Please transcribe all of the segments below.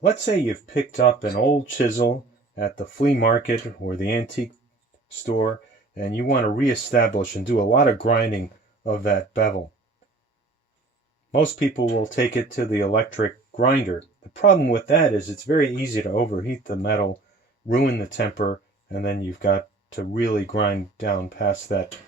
Let's say you've picked up an old chisel at the flea market or the antique store, and you want to reestablish and do a lot of grinding of that bevel. Most people will take it to the electric grinder. The problem with that is it's very easy to overheat the metal, ruin the temper, and then you've got to really grind down past that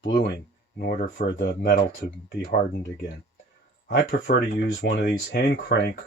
bluing in order for the metal to be hardened again. I prefer to use one of these hand crank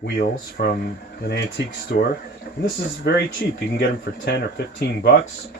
wheels from an antique store, and this is very cheap. You can get them for 10 or 15 bucks.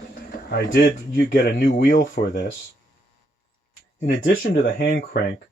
You get a new wheel for this. In addition to the hand crank,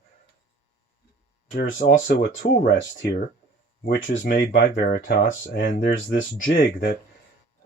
there's also a tool rest here, which is made by Veritas, and there's this jig that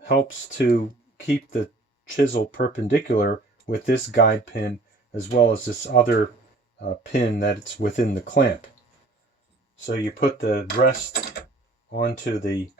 helps to keep the chisel perpendicular with this guide pin, as well as this other pin that's within the clamp. So you put the rest onto the,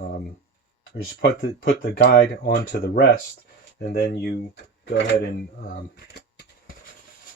you just put the guide onto the rest, and then you go ahead and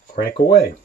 crank away.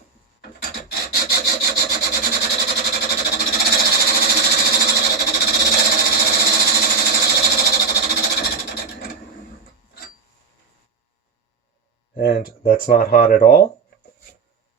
And that's not hot at all.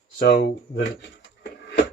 So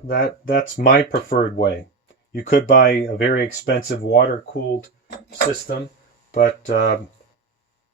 that's my preferred way. You could buy a very expensive water-cooled system, but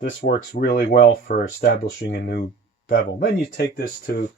this works really well for establishing a new bevel. Then you take this to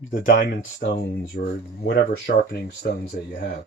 the diamond stones or whatever sharpening stones that you have.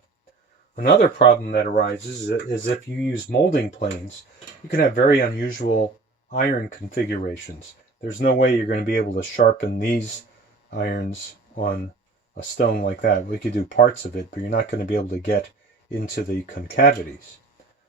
Another problem that arises is if you use molding planes, you can have very unusual iron configurations. There's no way you're going to be able to sharpen these irons on a stone like that. We could do parts of it, but you're not going to be able to get into the concavities.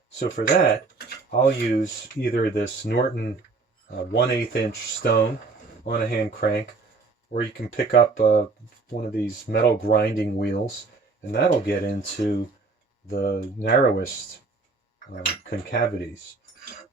So for that, I'll use either this Norton 1/8 inch stone on a hand crank, or you can pick up one of these metal grinding wheels, and that'll get into the narrowest concavities.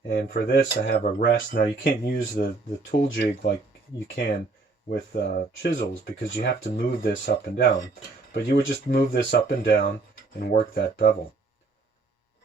And for this, I have a rest. Now, you can't use the tool jig like you can with chisels, because you have to move this up and down. But you would just move this up and down and work that bevel.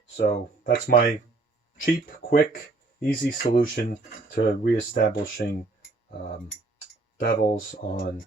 So that's my cheap, quick, easy solution to reestablishing bevels on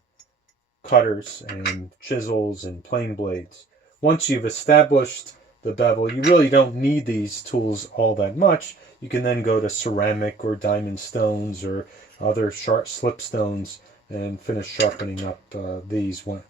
cutters and chisels and plane blades. Once you've established the bevel, you really don't need these tools all that much. You can then go to ceramic or diamond stones or other sharp slipstones and finish sharpening up these when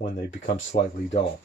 they become slightly dull.